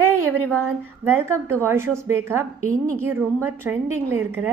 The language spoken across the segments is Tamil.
Hey everyone, welcome to Vaishos Bake Up. இன்னைக்கு ரொம்ப ட்ரெண்டிங்கில் இருக்கிற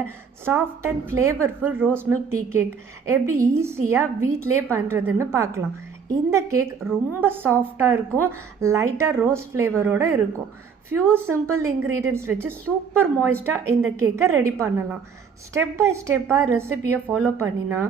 soft and flavourful rose milk tea cake எப்படி ஈஸியாக வீட்டிலே பண்ணுறதுன்னு பார்க்கலாம். இந்த கேக் ரொம்ப சாஃப்டாக இருக்கும், லைட்டாக ரோஸ் ஃப்ளேவரோடு இருக்கும். ஃபியூ சிம்பிள் இன்க்ரீடியன்ட்ஸ் வச்சு சூப்பர் மாய்ஸ்டாக இந்த கேக்கை ரெடி பண்ணலாம். ஸ்டெப் பை ஸ்டெப்பாக ரெசிபியை ஃபாலோ பண்ணினா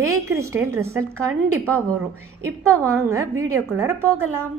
பேக்கரி ஸ்டைல் ரிசல்ட் கண்டிப்பாக வரும். இப்போ வாங்க வீடியோக்குள்ளார போகலாம்.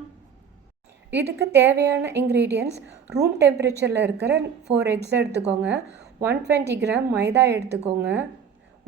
இதுக்கு தேவையான இன்க்ரீடியன்ட்ஸ் ரூம் டெம்பரேச்சரில் இருக்கிற 4 எக்ஸ் எடுத்துக்கோங்க, 120 கிராம் மைதா எடுத்துக்கோங்க,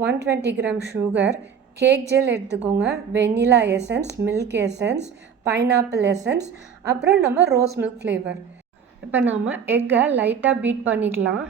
120 கிராம் சுகர், கேக் ஜெல் எடுத்துக்கோங்க, vanilla essence, milk essence, pineapple essence, அப்புறம் நம்ம ரோஸ் மில்க் ஃப்ளேவர். இப்போ நம்ம எக்கை லைட்டாக பீட் பண்ணிக்கலாம்.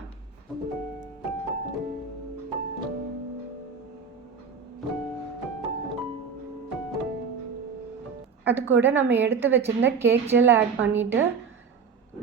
அது கூட நம்ம எடுத்து வச்சுருந்த கேக் ஜெல் ஆட் பண்ணிவிட்டு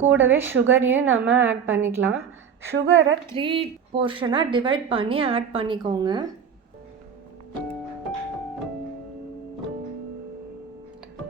கூடவே சுகரையும் நம்ம ஆட் பண்ணிக்கலாம். சுகரை 3 போர்ஷனாக டிவைட் பண்ணி ஆட் பண்ணிக்கோங்க.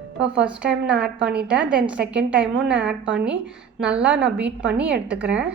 இப்போ ஃபஸ்ட் டைம் நான் ஆட் பண்ணிட்டேன், தென் செகண்ட் டைமும் நான் ஆட் பண்ணி நல்லா நான் பீட் பண்ணி எடுத்துக்கிறேன்.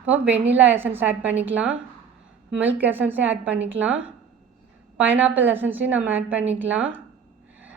இப்போ வெண்ணிலா எசன்ஸ் ஆட் பண்ணிக்கலாம், மில்க் எசன்ஸையும் ஆட் பண்ணிக்கலாம், பைனாப்பிள் எசன்ஸையும் நம்ம ஆட் பண்ணிக்கலாம்,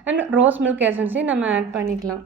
அண்ட் ரோஸ் மில்க் எசன்ஸையும் நம்ம ஆட் பண்ணிக்கலாம்.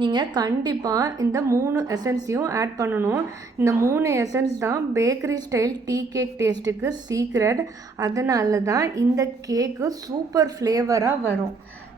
நீங்கள் கண்டிப்பாக இந்த 3 எசன்ஸையும் ஆட் பண்ணணும். இந்த 3 எசன்ஸ் தான் பேக்கரி ஸ்டைல் டீ கேக் டேஸ்ட்டுக்கு சீக்ரெட். அதனால தான் இந்த கேக்கு சூப்பர் ஃப்ளேவராக வரும்.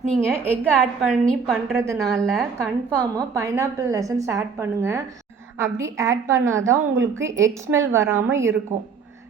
நீங்கள் எக் ஆட் பண்ணி பண்ணுறதுனால கன்ஃபார்மாக பைனாப்பிள் எசன்ஸ் ஆட் பண்ணுங்கள். அப்படி ஆட் பண்ணால் தான் உங்களுக்கு எக் ஸ்மெல் வராமல் இருக்கும்.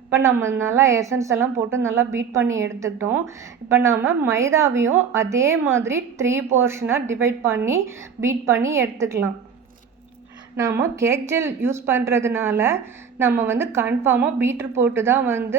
இப்போ நம்ம நல்லா எசன்ஸ் எல்லாம் போட்டு நல்லா பீட் பண்ணி எடுத்துக்கிட்டோம். இப்போ நம்ம மைதாவையும் அதே மாதிரி 3 போர்ஷனாக டிவைட் பண்ணி பீட் பண்ணி எடுத்துக்கலாம். நாம் கேக் ஜெல் யூஸ் பண்ணுறதுனால நம்ம கன்ஃபார்மாக பீட்ரு போட்டு தான்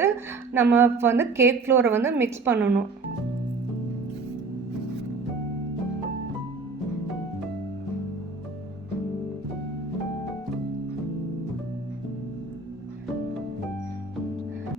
நம்ம கேக் ஃப்ளோரை மிக்ஸ் பண்ணணும்.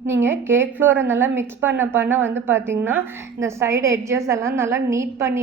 நீங்கள் கேக் ஃப்ளோரை நல்லா மிக்ஸ் பண்ண பார்த்திங்கன்னா இந்த சைடு எட்ஜஸ் எல்லாம் நல்லா நீட் பண்ணி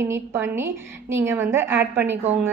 நீங்கள் ஆட் பண்ணிக்கோங்க.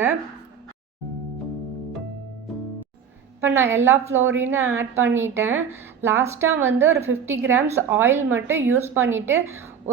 இப்போ நான் எல்லா ஃப்ளோரையும் ஆட் பண்ணிட்டேன். லாஸ்ட்டாக ஒரு 50 கிராம்ஸ் ஆயில் மட்டும் யூஸ் பண்ணிவிட்டு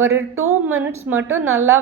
ஒரு 2 மினிட்ஸ் மட்டும் நல்லா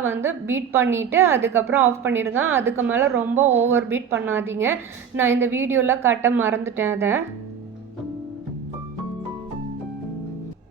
பீட் பண்ணிவிட்டு அதுக்கப்புறம் ஆஃப் பண்ணிடுங்க. அதுக்கு மேலே ரொம்ப ஓவர் பீட் பண்ணாதீங்க. நான் இந்த வீடியோவில் காட்ட மறந்துட்டேன். அதை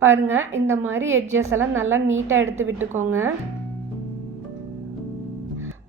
பாருங்கள், இந்த மாதிரி எட்ஜஸ் எல்லாம் நல்லா நீட்டாக எடுத்து விட்டுக்கோங்க.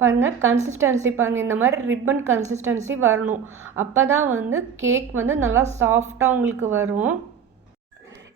பாருங்கள் கன்சிஸ்டன்சி பாருங்கள், இந்த மாதிரி ரிப்பன் கன்சிஸ்டன்சி வரணும். அப்போ தான் கேக் நல்லா சாஃப்டாக உங்களுக்கு வரும்.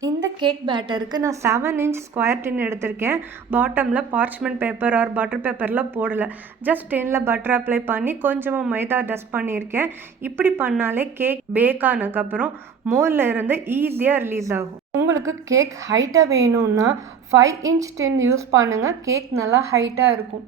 இந்த கேக் பேட்டருக்கு நான் 7 இன்ச் ஸ்கொயர் டின் எடுத்திருக்கேன். பாட்டமில் பார்ச்மெண்ட் பேப்பர் ஆர் பட்டர் பேப்பரில் போடலை, ஜஸ்ட் டின்னில் பட்டர் அப்ளை பண்ணி கொஞ்சமாக மைதா டஸ்ட் பண்ணியிருக்கேன். இப்படி பண்ணாலே கேக் பேக் ஆனதுக்கப்புறம் மோல்டில் இருந்து ஈஸியாக ரிலீஸ் ஆகும். உங்களுக்கு கேக் ஹைட்டாக வேணும்னா 5 இன்ச் டின் யூஸ் பண்ணுங்கள், கேக் நல்லா ஹைட்டாக இருக்கும்.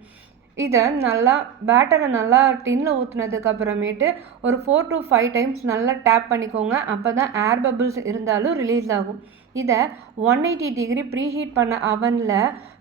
இதை நல்லா பேட்டரை நல்லா டின்னில் ஊற்றுனதுக்கப்புறமேட்டு ஒரு 4 to 5 டைம்ஸ் நல்லா டேப் பண்ணிக்கோங்க. அப்போ தான் ஏர் பபிள்ஸ் இருந்தாலும் ரிலீஸ் ஆகும். இதை 180 டிகிரி ப்ரீஹீட் பண்ண அவனில்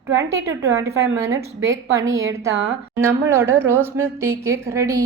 20 to 25 மினிட்ஸ் பேக் பண்ணி எடுத்தால் நம்மளோட rose milk tea cake ready.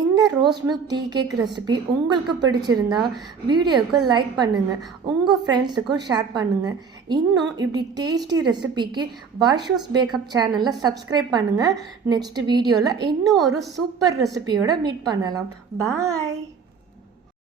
இந்த rose milk tea cake recipe உங்களுக்கு பிடிச்சிருந்தா வீடியோவுக்கு லைக் பண்ணுங்கள், உங்கள் ஃப்ரெண்ட்ஸுக்கும் ஷேர் பண்ணுங்கள். இன்னும் இப்படி டேஸ்டி ரெசிபிக்கு வாஷோஸ் பேக்கப் சேனலில் சப்ஸ்கிரைப் பண்ணுங்கள். நெக்ஸ்ட் வீடியோவில் இன்னும் ஒரு சூப்பர் ரெசிபியோட மீட் பண்ணலாம். பாய்.